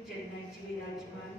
चरणा च विराजमान।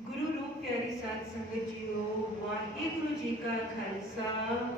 गुरु रूप प्यारी साध संगत जीओ, वाहिगुरु जी का खालसा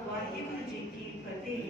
वाहिगुरु जी की फतेह।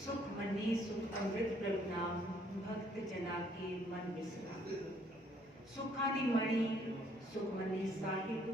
सुख मनी सुख अमृत प्रभ नाम, भक्त जना के मन विसराम। सुखा दी मणि सुखमनी साहिब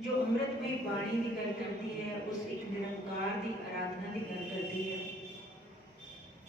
जो अमृतमय बाणी की गल करती है, उस एक निरंकार की आराधना की गल करती है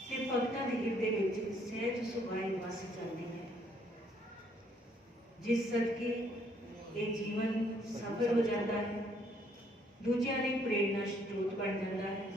ते भगतां दे हिरदे विच सहज सुभाए वस जाती है, जिस सदके ये जीवन सफल हो जाता है, दूजियां ने प्रेरणा स्रोत बन जाता है।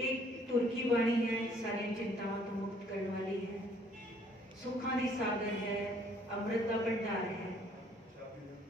एक तुर्की बाणी है, सारी चिंताओं तो मुक्त करने वाली है, सुखां दी सागर है, अमृत का भंडार है,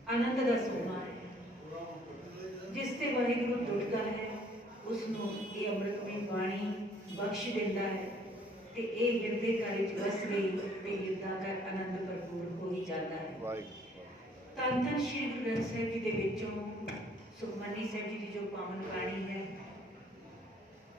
आनंद का सोना है। जिस ते वाहिगुरु दुखता है उसनों ये अमृतमय बाणी बख्श देता है ते ये हिरदे घर विच वस गई ते हिरदा घर आनंद भरपूर हो ही जाता है। धन धन श्री गुरु ग्रंथ साहिब जी दे विचों सुखमनी साहिब जी की जो पावन बाणी है,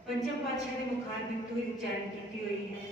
पंचम पातशाह के मुखारबिंद तो ही उच्चारण की हुई है।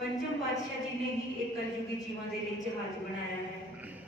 पंचम पातशाह जी ने ही एक कलयुगी जीवां दे लई जहाज बनाया है,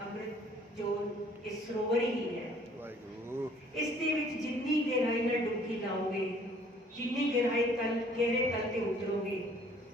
अमृत जो इस सरोवर ही है। इस दे विच जिन्नी गहराई नाल डुबकी लाओगे, जिन्नी गहराई तल गहरे तल ते उतरोगे,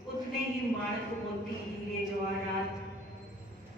उतने ही माणक मोती हीरे जवाहरात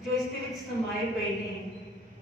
जो इस दे विच समाए पए ने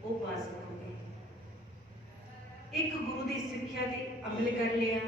वो पा सकोगे। एक गुरु की सिक्ख्या ते अमल कर लिया,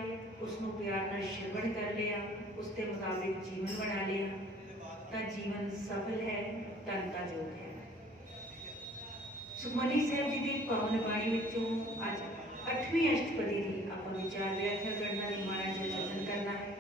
उसनों प्यार नाल श्रवण कर लिया, उसके मुताबिक जीवन बना लिया, तो जीवन सफल है, धन का योग है। सुखमनी साहिब जी की पावन बाणी विचों अज 8वीं अष्टपदी की आप विचार व्याख्या करना की माड़ा जिहा जतन करना है।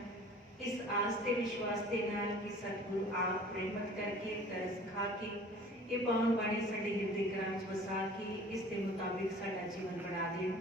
इस आस ते विश्वास के नाल कि सतगुरु आप प्रेमत करके तरस खा के ये पावन बाणी साडे हिरदे घरां विच वसा के इसके मुताबिक साडा जीवन बना देण।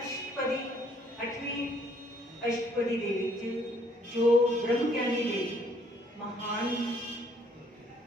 अष्टपदी 8वीं अष्टपदी दे विच जो ब्रह्म ज्ञानी दे महान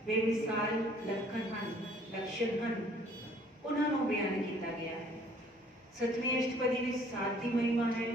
बेमिसाल लखन हन लक्षण हन उन्होंने बयान किया गया है। 7वीं अष्टपदी में सात की महिमा है,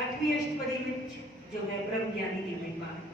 8वीं अष्टपदी में जो है ब्रह्म ज्ञानी की महिमा है।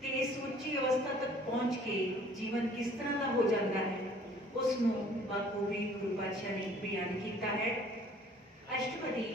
तो इस उच्ची अवस्था तक पहुँच के जीवन किस तरह का हो जाता है उसनों बखूबी गुरु पातशाह ने बयान किया है। अष्टपदी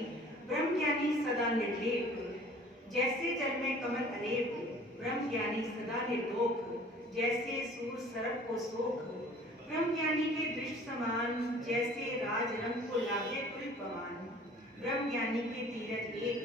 ब्रह्म ज्ञानी सदा निर्लेप, जैसे जल में कमल अलेप, ब्रह्म ज्ञानी सदा निर्दोख, जैसे सूर सरप को सोख, ब्रह्म ज्ञानी के दृष्ट समान, जैसे राज रंग को लागे कुल पमान, ब्रह्म ज्ञानी के तीरथ एक,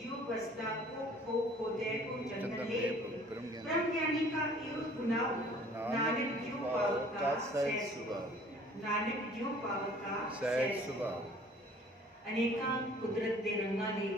ज्यों बसता को खोदे को चंदन लेप, ब्रह्म ज्ञानी का इहो गुनाह, नानक ज्यों पावक का सहज सुभाव, नानक ज्यों पावक का सहज सुभाव। अनेका कुदरत के रंगां दे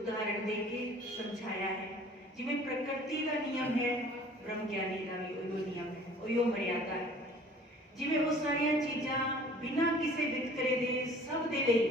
उदाहरण दे के समझाया है। जिवें प्रकृति का नियम है, ब्रह्म ज्ञानी का भी उहियो नियम है, उहियो मर्यादा है। जिवें वो सारिया चीज़ां बिना किसी वितकरे दे सब दे लई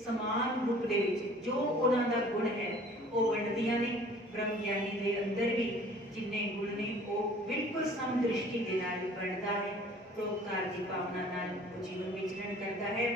समान रूप दे विच जो उन्हां दा गुण है वो वंडदियां ने, ब्रह्म ज्ञानी दे अंदर भी जिन्ने गुण ने वो बिल्कुल समदृष्टि दे नाल वंडदा है, परोपकार की भावना नाल वो जीवन विचरण करता है।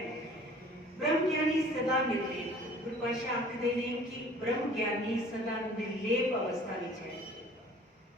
ब्रह्म ज्ञानी सदा निर्लेप, गुरु पातशाह आखदे ने कि ब्रह्म ज्ञानी सदा निर्लेप अवस्था विच है,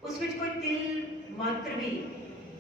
उस विच कोई तिल मात्र भी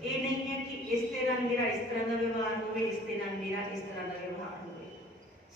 ये नहीं है कि इस तरह मेरा इस तरह का व्यवहार हो, इस तरह मेरा इस तरह का व्यवहार हो।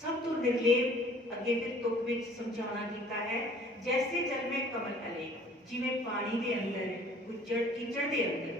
सब तो निर्लेप अगे फिर तुक विच समझाना कीता है। जैसे जल में कमल अलेप, जिवें पानी के अंदर गुजड़ कीचड़ के अंदर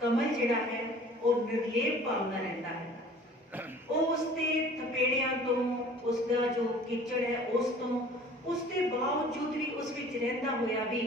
कमल जिहड़ा है वो निर्लेप भावना रहता है, वो उसके थपेड़ियां तो उसका जो कीचड़ है उस तो उसके बावजूद भी उस विच रहंदा होया भी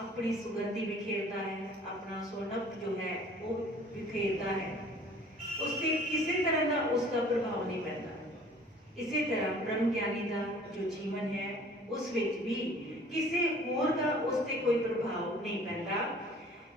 अपनी सुगंधी बिखेरता है, अपना सोनप जो है वो बिखेरता है, उससे किसी तरह का उसका प्रभाव नहीं पैदा। इसी तरह ब्रह्म ज्ञानी का जो जीवन है उस विच भी किसी होर का उससे कोई प्रभाव नहीं पैदा।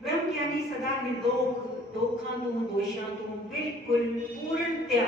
ब्रह्म ज्ञानी सदा निर्दोख, दोखां तो दोषां तो बिल्कुल पूर्णतया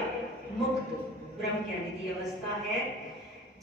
मुक्त ब्रह्म ज्ञानी की अवस्था है।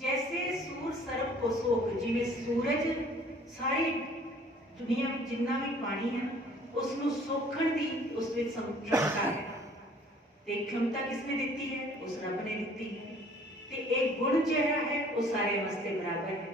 जैसे सूर सरप को सोख, जिवें सूरज सारी दुनिया में जिन्ना भी पानी है उसनों सोखण की उस विच क्षमता है, ते क्षमता किसने दी है? उस रब ने दी है। ते एक गुण जिहड़ा है वो सारे वास्ते बराबर है।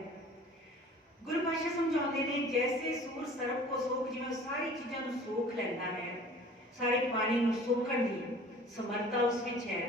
गुरु पातशाह समझाते ने जैसे सूर सरप को सोख, जिवें सारी चीज़ों को सोख लैंदा है, सारे पानी को सोखण दी समर्था उस विच है,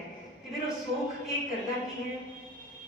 ते फिर वो सोख के करदा की है,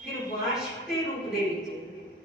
फिर वाष्प के रूप दे विच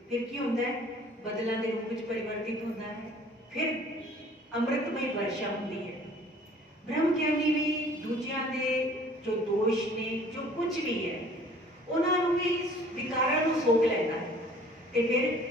फिर की हुंदा है, बदलां दे रूप विच परिवर्तित होता है, फिर अमृतमय वर्षा होती है। ब्रह्म ज्ञानी भी दूजियां दे जो दोष ने, जो कुछ भी है, उन्होंने भी विकारां नूं सोख लैंदा है, ते फिर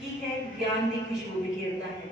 की है, ज्ञान की खुशबू बिखेरता है,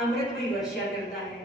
अमृतमय वर्षा करता है,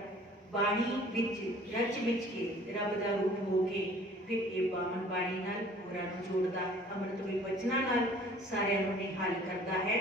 बाणी विच रच विच के रब दा रूप हो के फिर ये बाण बाणी नाल होरां नूं जोड़दा है, अमृतमय वचनां नाल सारिआं नूं निहाल करता है।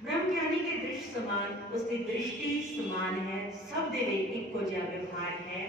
ब्रह्म ज्ञानी के दृष्टि समान, उसकी दृष्टि समान है, सब दे लिए इक्को जिहा व्यवहार है।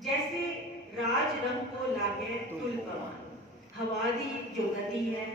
जैसे राज रंग को लागे तुल पवन, हवा दी जो गति है,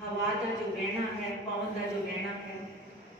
हवा का जो बहना है, पवन का जो बहना है,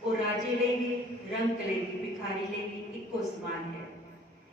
वो राजे लिए भी, रंग लिए भी, भिखारी लिए भी इक्को समान है।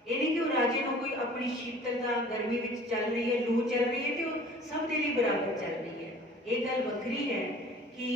ये नहीं कि राजे को कोई अपनी शीतलता गर्मी में चल रही है, लू चल रही है, तो सब दे लिए बराबर चल रही है। ये गल वखरी है कि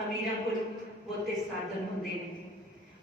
अमीरां कोल बहुते साधन होंदे ने,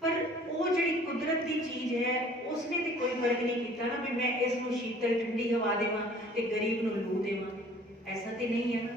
पर वो जिहड़ी कुदरत की चीज़ है उसने तो कोई फर्क नहीं किया ना भी मैं इसनूं शीतल ठंडी हवा देवां ते गरीब नूं लू देवां, ऐसा तो नहीं है ना।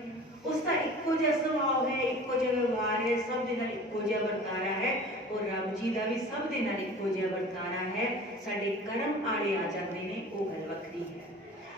उसका इक्को जिहा सुभाव है, इक्को जिहा व्यवहार है, सब दे नाल इक्को जिहा वरतारा है, और रब जी का भी सब दे नाल इक्को जिहा वरतारा है। साडे कर्म आड़े आ जाते ने, वो गल वखरी है।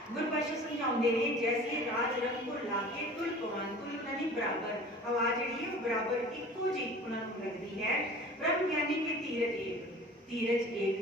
गुरु पातशाह समझाते हैं जैसे राज रंग को लाके तुल पवन, तुल नहीं बराबर, हवा जी बराबर इक्को जी उन्होंने लगती है। ब्रह्म ज्ञानी के तीरज एक, तीरज एक,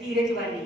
तीरज वाली,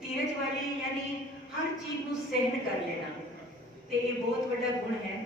तीरज वाली यानी हर चीज को सहन कर लेना, तो ये बहुत बड़ा गुण है।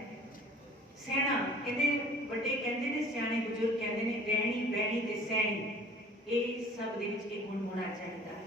सहना कहते बड़े कहते ने, सियाने बुजुर्ग कहते ने, रहनी बहनी ते सहनी, ये सब दे विच गुण होना चाहिए है।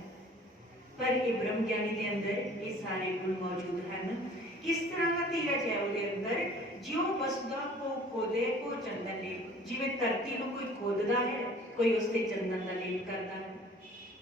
पर ये ब्रह्म ज्ञानी के अंदर ये सारे गुण मौजूद हैं। किस तरह का धीरज है उसके अंदर, ज्यों वसुदा को खोदे को चंदन लेप, जिवें धरती को कोई खोददा है, कोई उसते चंदन का लेप करता है,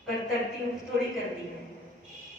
पर धरती उठ थोड़ी करती है,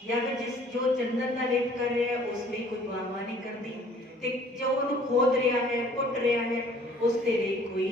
या फिर जिस जो चंदन का लेप कर रहा है उसने कोई वाहवाह नहीं करती, ते जो उन्हें खोद रहा है, पुट रहा है, उसके लिए कोई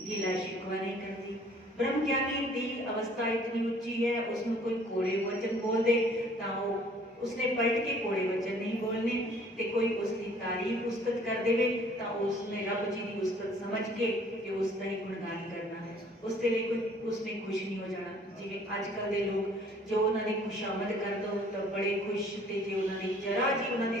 गिला शिकवा नहीं करती। ब्रह्म ज्ञानी की अवस्था इतनी उच्ची है, उसमें कोई कोड़े वचन बोल दे तो उसने पलट के कोड़े वचन नहीं बोलने, ते कोई उसकी तारीफ उस्तत कर देवे तो उसने रब जी की उस्तत समझ के कि उसका ही गुणगान करना है, उसके लिए कोई उसने खुश नहीं हो जाना। जिवें अजकल के लोग जो उन्होंने खुशामद कर दो तो बड़े खुश, तो जो उन्होंने जरा जी उन्होंने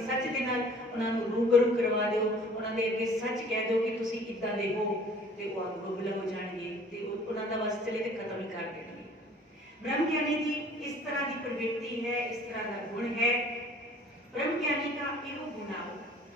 सच के नाल उन्होंने रूबरू करवा दो, उन्होंने अगे सच कह दो कि तुसीं इदां दे हो, तो वो बबल हो जाएंगे, तो उन्होंने बस चले तो खत्म ही कर देंगे। ब्रह्म ज्ञानी की इस तरह की प्रवृत्ति है, इस तरह का गुण है। ब्रह्म ज्ञानी का यो गुणाओ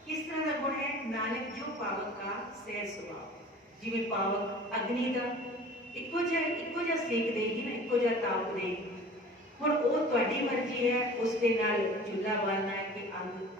किस तरह का गुण है, नानक जो पावक का सह स्वभाव, जिवें पावक अग्नि का इक्को जिहा सेक देगी ना, इक्को जिहा ताप देगी, हुण वो तुहाडी मर्जी है उस दे नाल चुल्हा बालना है कि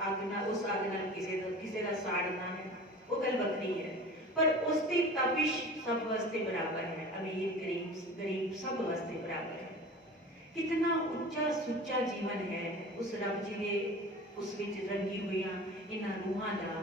अग ना उस अग नाल किसे दा साड़ना है, वो गल वखरी है। पर उसकी तपिश सब वास्ते बराबर है, अमीर गरीब सब वास्ते बराबर है। कितना उच्चा सुच्चा जीवन है उस रब जी ने उस विच रंगी हुई इन्हां रूहां दा,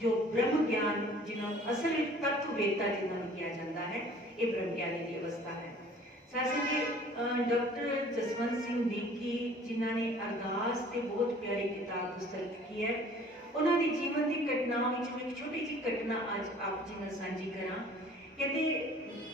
जो ब्रह्म ज्ञान जिन्होंने असल तत्ववेता जिन्होंने किया जाता है, ये ब्रह्म ज्ञानी की अवस्था है। साथ ही डॉक्टर जसवंत सिंह नेगी जिन्होंने अरदास से बहुत प्यारी किताब पुस्तक लिखी है, उन्होंने जीवन की घटनाओं में एक छोटी जी घटना अज आप जी नाल सांझी करा। कहते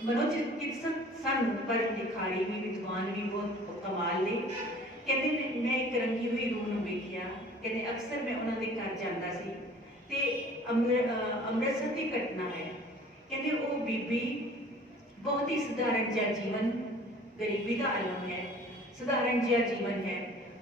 मनोचिकित्सक सन पर लिखारी भी, विद्वान भी बहुत कमाल ने। कहते मैं एक रंगी हुई रूह नूं वेखिया, कहते अक्सर मैं उन्होंने घर जाता सी ते अमृतसर की घटना है। कहते वो बीबी बहुत ही सधारण जिहा जीवन, गरीबी का आलम है, सधारण जिहा जीवन है,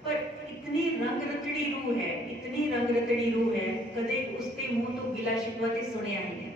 पर इतनी रंग रतड़ी रूह है, इतनी रंग रतड़ी रूह है, कदे उसके मुंह तो गिला शिकवा ते सुनिया ही नहीं।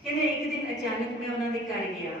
कहते एक दिन अचानक मैं उन्होंने घर गया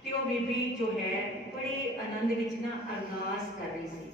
तो वो बीबी जो है बड़े आनंद विच ना अरदास कर रही सी,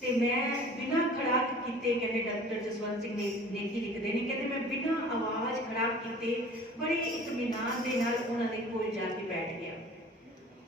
ते मैं बिना खड़ाक किते, कहते डॉक्टर जसवंत सिंह नेगी लिखते हैं, कहते मैं बिना आवाज खड़ाक किते बड़े इत्मीनान दे नाल उन्हां दे कोल जाके बैठ गया।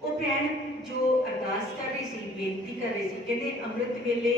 वो भैन जो अरदास कर रही सी, बेनती कर रही सी, कहते अमृत वेले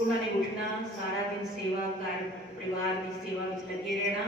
उन्होंने उठना, सारा दिन सेवा कर, परिवार की सेवा में लगे रहना,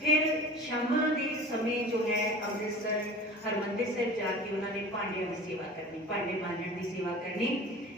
फिर शामा के समय जो है अमृतसर हरमंदिर साहिब जाके उन्होंने भांडिया की सेवा करनी, भांडे मांजण की सेवा करनी,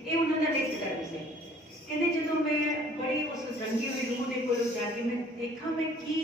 ये उन्होंने नित कर्म से। कहते जो मैं बड़ी उस रंगी हुई रूह के कोल जाके मैं देखा मैं की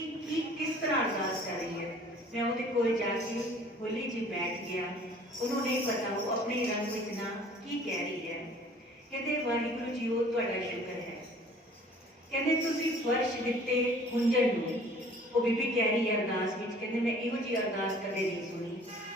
किस तरह अरदास कर रही है, मैं वो कोल जाके होली जी बैठ गया। उन्होंने नहीं पता वो अपने रंग में ना की कह रही है। कहते वाहिगुरु जी वो तुहाडा शुक्र है, कहते तुसीं फर्श दिते कुंजन नूं। वो बीबी कह रही है अरदास विच, कहते मैं इहो जी अरदास कदे नहीं सुनी।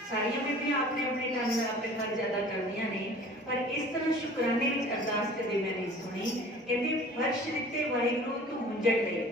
सारियां बीबियां अपने अपने ढंग नाल अपने फर्ज अदा करदियां ने, पर इस तरह शुकराने विच अरदास कदे मैं नहीं सुनी। कहते फर्श दिते वाहिगुरू तू मुंजण लई,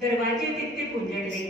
दरवाजे दिते कुंजण लई,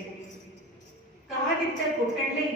कहा दिता कुटण लई,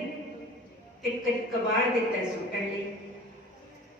ते कबाड़ दिता सुटण लई,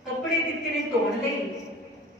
कपड़े दिते ने धोण लई,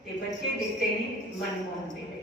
ते बच्चे दिते ने मन मोहन दे लई।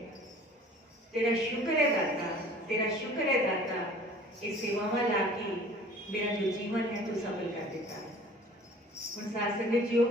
तेरा शुक्र है दाता, तेरा शुक्र है दाता, ये सेवावां ला के मेरा जो जीवन है तू सफल कर देता। हुण साध संगत जीओ,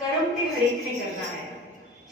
कर्म ते हरेक ने करना है,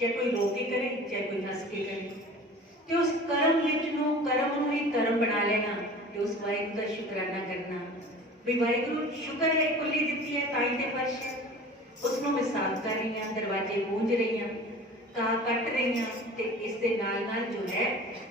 चाहे कोई रो के करे चाहे कोई हंस के करे, ते उस कर्म विच नूं कर्म नूं ही धर्म बना लेना, ते उस वाहिगुरू दा शुकराना करना भी वाहिगुरू शुक्र है कुल्ली दित्ती है ताई ते फर्श है, उसनों मैं साफ कर रही हूँ, दरवाजे गूंज रही हूँ, घाह कट रही हूँ, ते इस दे नाल नाल जो है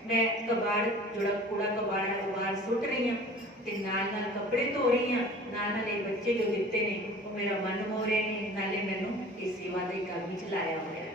मैं कबाड़ जोड़ा कूड़ा कबाड़ है वो बाहर सुट रही हूँ, ते नाल नाल कपड़े धो रही हूँ, नाल नाल ये बच्चे जो दिते ने वो मेरा मन मोह रहे हैं, नाले मैनू इस सेवा दे काम विच लाया होया है।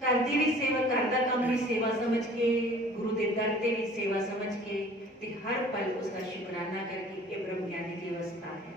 घर दी भी सेवा, घर दा काम भी सेवा समझ के, गुरु दे दर ते भी सेवा समझ के, ते हर पल उसका शुकराना करके ये ब्रह्म ज्ञानी की अवस्था है।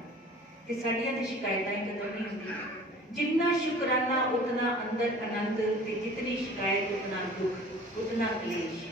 ते साड़ियां दी शिकायतां ही खत्म नहीं होंदी। जितना शुकराना उतना अंदर आनंद, ते जितनी शिकायत उतना दुख, उतना क्लेश।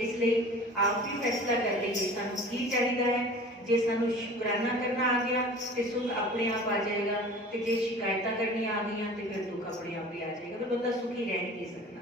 इसलिए आप भी फैसला कर लीजिए सानू की चाहिए है। जे सानू शुकराना करना आ गया तो सुख अपने आप आ जाएगा, तो जे शिकायत करनी आ गई तो फिर दुख अपने आप ही आ जाएगा, फिर बंदा सुखी रह नहीं सकता।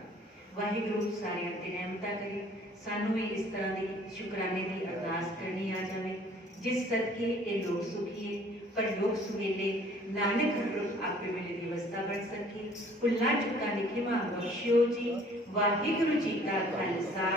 वाहिगुरू सारियां ते रहमतां करे, सानू भी इस तरह की शुकराने की अरदास करनी आ जाए, जिस सदके ये लोग सुखीए पर लोग सुहेले नानक रूप आपे वेले दी अवस्था बन सके। भुल्लां चुकां दी खिमा बख्शियो जी। वाहिगुरू जी का खालसा,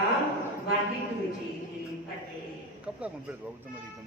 वाहिगुरू जी की फतेह। कपड़ा कौन पे दो, एकदम